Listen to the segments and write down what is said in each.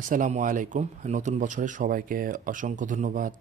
আসসালামু আলাইকুম। নতুন বছরের সবাইকে অসংখ্য ধন্যবাদ,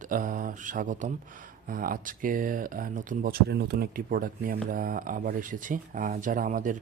স্বাগতম। আজকে নতুন বছরের নতুন একটি প্রোডাক্ট নিয়ে আমরা আবার এসেছি। যারা আমাদের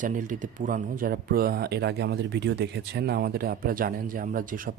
চ্যানেলটিতে পুরানো, যারা এর আগে আমাদের ভিডিও দেখেছেন, আপনারা জানেন যে আমরা যেসব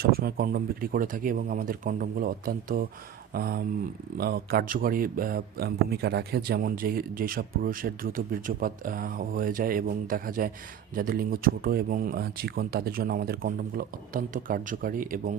সবসময় কন্ডম বিক্রি করে থাকি এবং আমাদের কন্ডমগুলো অত্যন্ত কার্যকরী ভূমিকা রাখে। যেমন যেসব পুরুষের দ্রুত বীর্যপাত হয়ে যায় এবং দেখা যায় যাদের লিঙ্গ ছোট এবং চিকন, তাদের জন্য আমাদের কন্ডমগুলো অত্যন্ত কার্যকারী এবং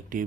একটি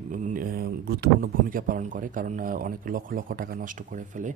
গুরুত্বপূর্ণ ভূমিকা পালন করে, কারণ অনেক লক্ষ লক্ষ টাকা নষ্ট করে ফেলে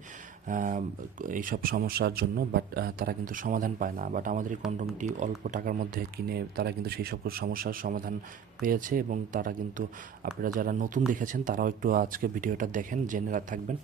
এইসব সমস্যার জন্য। বাট তারা কিন্তু সমাধান পায় না। বাট আমাদের এই কন্ডমটি অল্প টাকার মধ্যে কিনে তারা কিন্তু সেই সব সমস্যার সমাধান পেয়েছে এবং তারা কিন্তু, আপনারা যারা নতুন দেখেছেন তারাও একটু আজকে ভিডিওটা দেখেন, জেনে থাকবেন।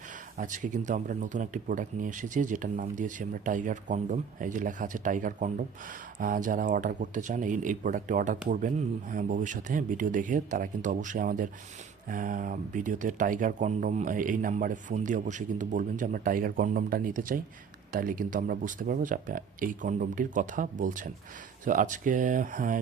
আজকে কিন্তু আমরা নতুন একটি প্রোডাক্ট নিয়ে এসেছি, যেটার নাম দিয়েছি আমরা টাইগার কন্ডম। এই যে লেখা আছে টাইগার কন্ডম। যারা অর্ডার করতে চান, এই প্রোডাক্টটি অর্ডার করবেন ভবিষ্যতে ভিডিও দেখে, তারা কিন্তু অবশ্যই আমাদের ভিডিওতে টাইগার কন্ডম এই নাম্বারে ফোন দিয়ে অবশ্যই কিন্তু বলবেন যে আমরা টাইগার কন্ডমটা নিতে চাই। তাইলে কিন্তু আমরা বুঝতে পারবো যে আপনি এই কন্ডমটির কথা বলছেন। তো আজকে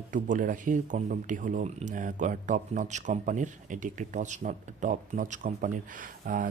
একটু বলে রাখি, কন্ডমটি হলো টপ নচ কোম্পানির। এটি একটি টপ নচ কোম্পানির,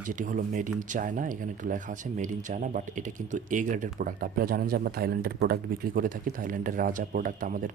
যেটি হলো মেড ইন চায়না। এখানে একটু লেখা আছে মেড ইন চায়না, বাট এটা কিন্তু এ গ্রেডের প্রোডাক্ট। আপনারা জানেন যে আমরা থাইল্যান্ডের প্রোডাক্ট বিক্রি করে থাকি। থাইল্যান্ডের রাজা প্রোডাক্ট আমাদের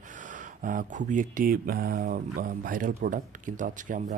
খুবই একটি ভাইরাল প্রোডাক্ট, কিন্তু আজকে আমরা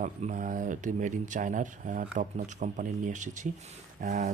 এটি মেড ইন চায়নার টপ নচ কোম্পানির নিয়ে এসেছি,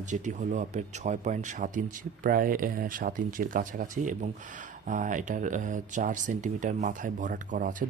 যেটি হলো আপনার 6.7 ইঞ্চি, প্রায় 7 ইঞ্চির কাছাকাছি, এবং এটার 4 সেন্টিমিটার মাথায় ভরাট করা আছে।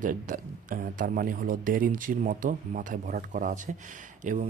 তার মানে হলো 1.5 ইঞ্চির মতো মাথায় ভরাট করা আছে। এবং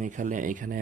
এখানে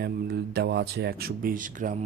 দেওয়া আছে 120 গ্রাম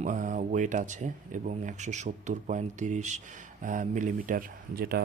ওয়েট আছে এবং 170.30 মিলিমিটার, যেটা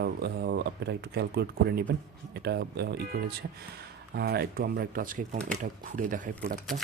আপনারা একটু ক্যালকুলেট করে নেবেন। এটা করেছে আমরা একটু আজকে এটা খুলে দেখাই প্রোডাক্টটা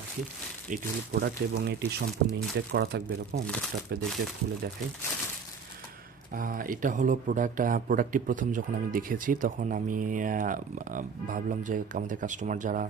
রাখি। এটি হলো প্রোডাক্ট এবং এটি সম্পূর্ণ ইনটেক করা থাকবে এরকম। আমরা আপনাদেরকে খুলে দেখাই। এটা হলো প্রোডাক্টটি প্রথম যখন আমি দেখেছি তখন আমি ভাবলাম যে আমাদের কাস্টমার যারা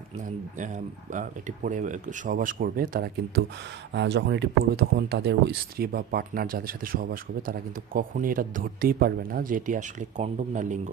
এটি পরে সহবাস করবে, তারা কিন্তু যখন এটি পরবে তখন তাদের স্ত্রী বা পার্টনার যাদের সাথে সহবাস করবে, তারা কিন্তু কখনই এটা ধরতেই পারবে না যে এটি আসলে কন্ডম না লিঙ্গ।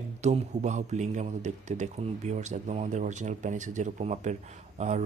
একদম হুবাহুব লিঙ্গের মতো দেখতে। দেখুন ভিউয়ার্স, একদম আমাদের অরিজিনাল প্যানিসে যেরকম আপনার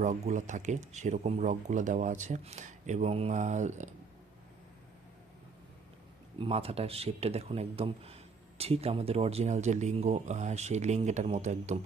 রগগুলো থাকে সেরকম রগগুলো দেওয়া আছে, এবং মাথাটার শেপটা দেখুন একদম ঠিক আমাদের অরিজিনাল যে লিঙ্গ, সেই লিঙ্গটার মতো একদম।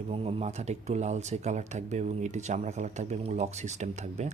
এবং মাথাটা একটু লালচে কালার থাকবে এবং এটি চামড়া কালার থাকবে এবং লক সিস্টেম থাকবে।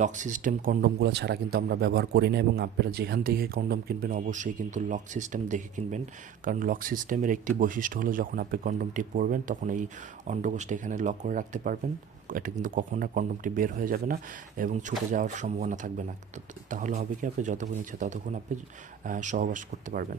লক সিস্টেম কন্ডমগুলো ছাড়া কিন্তু আমরা ব্যবহার করি না, এবং আপনারা যেখান থেকে কন্ডম কিনবেন অবশ্যই কিন্তু লক সিস্টেম দেখে কিনবেন। কারণ লক সিস্টেমের একটি বৈশিষ্ট্য হলো, যখন আপনি কন্ডমটি পরবেন তখন এই অন্ডকোষটা এখানে লক করে রাখতে পারবেন। এটা কিন্তু কখনো কন্ডমটি বের হয়ে যাবে না এবং ছুটে যাওয়ার সম্ভাবনা থাকবে না। তাহলে হবে কি, আপনি যতক্ষণ ইচ্ছা ততক্ষণ আপনি সহবাস করতে পারবেন।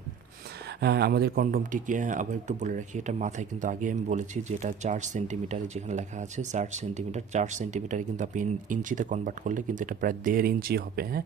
আমাদের কন্ডমটিকে আবার একটু বলে রাখি, এটা মাথায় কিন্তু আগে আমি বলেছি যে এটা 4 সেন্টিমিটারে, যেখানে লেখা আছে 4 সেন্টিমিটার, 4 সেন্টিমিটারে কিন্তু আপনি ইঞ্চিতে কনভার্ট করলে কিন্তু এটা প্রায় 1.5 ইঞ্চি হবে। হ্যাঁ,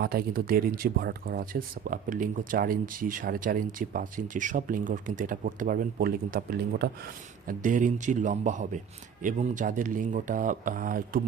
মাথায় কিন্তু 1.5 ইঞ্চি ভরাট করা আছে। আপনার লিঙ্গ 4 ইঞ্চি, 4.5 ইঞ্চি, 5 ইঞ্চি সব লিঙ্গ কিন্তু এটা পড়তে পারবেন। পড়লে কিন্তু আপনার লিঙ্গটা 1.5 ইঞ্চি লম্বা হবে। এবং যাদের লিঙ্গটা একটু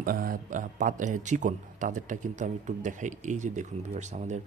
চিকন, তাদেরটা কিন্তু আমি একটু দেখাই। এই যে দেখুন ভিউয়ার্স, আমাদের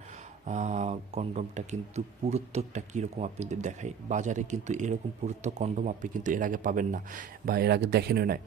কন্ডমটা কিন্তু পুরুত্বটা কীরকম আপনাদের দেখাই। বাজারে কিন্তু এরকম পুরুত্ব কন্ডম আপনি কিন্তু এর আগে পাবেন না, বা এর আগে দেখেনও নাই।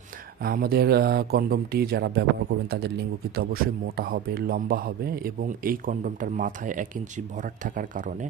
আমাদের কন্ডমটি যারা ব্যবহার করবেন তাদের লিঙ্গ কিন্তু অবশ্যই মোটা হবে, লম্বা হবে, এবং এই কন্ডমটার মাথায় 1 ইঞ্চি ভরাট থাকার কারণে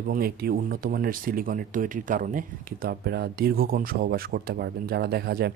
এবং একটি উন্নত মানের সিলিকনের তৈরির কারণে কিন্তু আপনারা দীর্ঘক্ষণ সহবাস করতে পারবেন। যারা দেখা যায়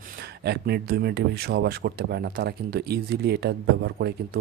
1 মিনিট 2 মিনিটের বেশি সহবাস করতে পারে না, তারা কিন্তু ইজিলি এটা ব্যবহার করে কিন্তু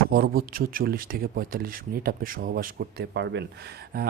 সর্বোচ্চ 40 থেকে 45 মিনিট আপনি সহবাস করতে পারবেন।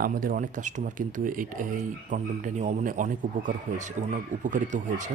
আমাদের অনেক কাস্টমার কিন্তু এই কন্ডমটা নিয়ে অনেক উপকারিত হয়েছে।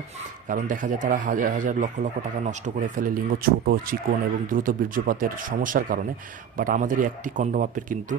কারণ দেখা যায় তারা হাজার হাজার লক্ষ লক্ষ টাকা নষ্ট করে ফেলে লিঙ্গ ছোট, চিকন এবং দ্রুত বীর্যপাতের সমস্যার কারণে। বাট আমাদের এই একটি কন্ডম আপের কিন্তু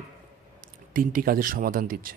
3টি কাজের সমাধান দিচ্ছে।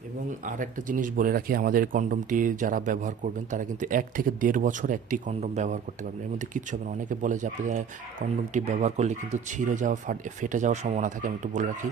এবং আর একটা জিনিস বলে রাখি, আমাদের কন্ডোমটি যারা ব্যবহার করবেন তারা কিন্তু 1 থেকে 1.5 বছর একটি কন্ডোম ব্যবহার করতে পারবেন, এর মধ্যে কিচ্ছু হবে না। অনেকে বলে যে আপনাদের কন্ডোমটি ব্যবহার করলে কিন্তু ছিঁড়ে যাওয়া ফেটে যাওয়ার সম্ভাবনা থাকে। আমি একটু বলে রাখি,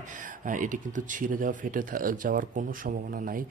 এটি কিন্তু ছিঁড়ে যাওয়া যাওয়ার কোনো সম্ভাবনা নাই,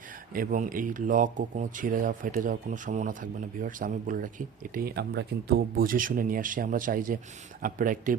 এবং এই লকও কোনো ছিঁড়ে যাওয়া ফেটে যাওয়ার কোনো সম্ভাবনা থাকবে না ভিউয়ার্স। আমি বলে রাখি, এটাই আমরা কিন্তু বুঝে শুনে নিয়ে আসছি। আমরা চাই যে আপনারা একটি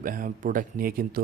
প্রোডাক্ট নিয়ে কিন্তু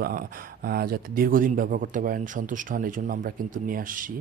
যাতে দীর্ঘদিন ব্যবহার করতে পারেন, সন্তুষ্ট হন, এই জন্য আমরা কিন্তু নিয়ে আসছি।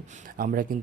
আমরা কিন্তু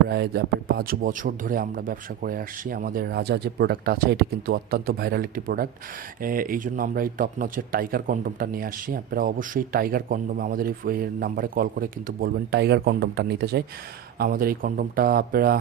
প্রায় আপনার 5 বছর ধরে আমরা ব্যবসা করে আসছি। আমাদের রাজা যে প্রোডাক্ট আছে এটি কিন্তু অত্যন্ত ভাইরাল একটি প্রোডাক্ট, এই জন্য আমরা এই টপ নচের টাইগার কন্ডোমটা নিয়ে আসছি। আপনারা অবশ্যই টাইগার কন্ডোম আমাদের এই নাম্বারে কল করে কিন্তু বলবেন টাইগার কন্ডোমটা নিতে চাই। আমাদের এই কন্ডোমটা আপনারা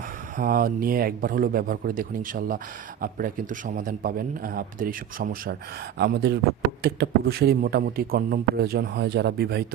নিয়ে একবার হলেও ব্যবহার করে দেখুন, ইনশাল্লাহ আপনারা কিন্তু সমাধান পাবেন আপনাদের এইসব সমস্যার। আমাদের প্রত্যেকটা পুরুষেরই মোটামুটি কন্ডোম প্রয়োজন হয় যারা বিবাহিত।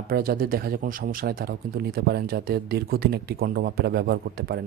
আপনারা যাদের দেখা যায় কোনো সমস্যা নেই তারাও কিন্তু নিতে পারেন, যাতে দীর্ঘদিন একটি কন্ডোম আপনারা ব্যবহার করতে পারেন।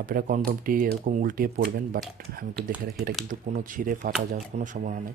আপনারা কন্ডোমটি এরকম উল্টিয়ে পড়বেন, বাট আমি একটু দেখে রাখি, এটা কিন্তু কোনো ছিঁড়ে ফাটা যাওয়ার কোনো সম্ভাবনা নেই।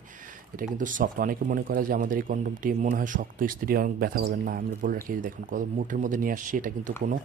এটা কিন্তু সফট। অনেকে মনে করে যে আমাদের এই কন্ডোমটি মনে হয় শক্ত, স্ত্রী অনেক ব্যথা পাবেন না। আমরা বলে রাখি, দেখুন কত মুঠের মধ্যে নিয়ে আসছি, এটা কিন্তু কোনো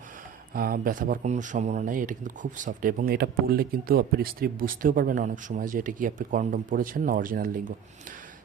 ব্যথা পাওয়ার কোনো সম্ভাবনা নেই। এটা কিন্তু খুব সফট, এবং এটা পরলে কিন্তু আপনার স্ত্রী বুঝতেও পারবেন না অনেক সময় যে এটা কি আপনি কন্ডোম পরেছেন না অরিজিনাল লিঙ্গ।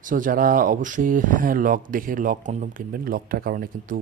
সো যারা অবশ্যই লক দেখে লক কন্ডোম কিনবেন, লকটার কারণে কিন্তু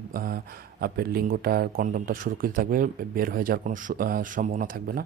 আপনার লিঙ্গটার কন্ডোমটা সুরক্ষিত থাকবে, বের হয়ে যাওয়ার কোনো সম্ভাবনা থাকবে না।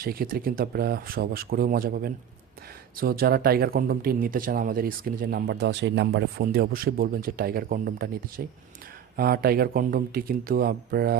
সেই ক্ষেত্রে কিন্তু আপনারা সহবাস করেও মজা পাবেন। সো যারা টাইগার কন্ডোমটি নিতে চান, আমাদের স্ক্রিনে যে নাম্বার দেওয়া সেই নাম্বারে ফোন দিয়ে অবশ্যই বলবেন যে টাইগার কন্ডোমটা নিতে চাই। টাইগার কন্ডোমটি কিন্তু আপনারা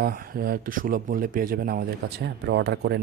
একটু সুলভ মূল্যে পেয়ে যাবেন আমাদের কাছে। আপনারা অর্ডার করে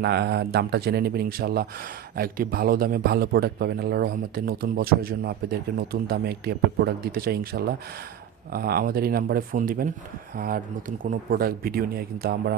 দামটা জেনে নেবেন, ইনশাল্লাহ একটি ভালো দামে ভালো প্রোডাক্ট পাবেন আল্লাহর রহমতে। নতুন বছরের জন্য আপনাদেরকে নতুন দামে একটি প্রোডাক্ট দিতে চাই ইনশাল্লাহ। আমাদের এই নাম্বারে ফোন দিবেন। আর নতুন কোনো প্রোডাক্ট ভিডিও নিয়ে কিন্তু আমরা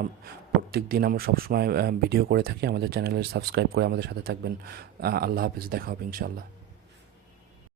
প্রত্যেক দিন আমরা সবসময় ভিডিও করে থাকি। আমাদের চ্যানেলে সাবস্ক্রাইব করে আমাদের সাথে থাকবেন। আল্লাহ হাফিজ, দেখা হবে ইনশাল্লাহ।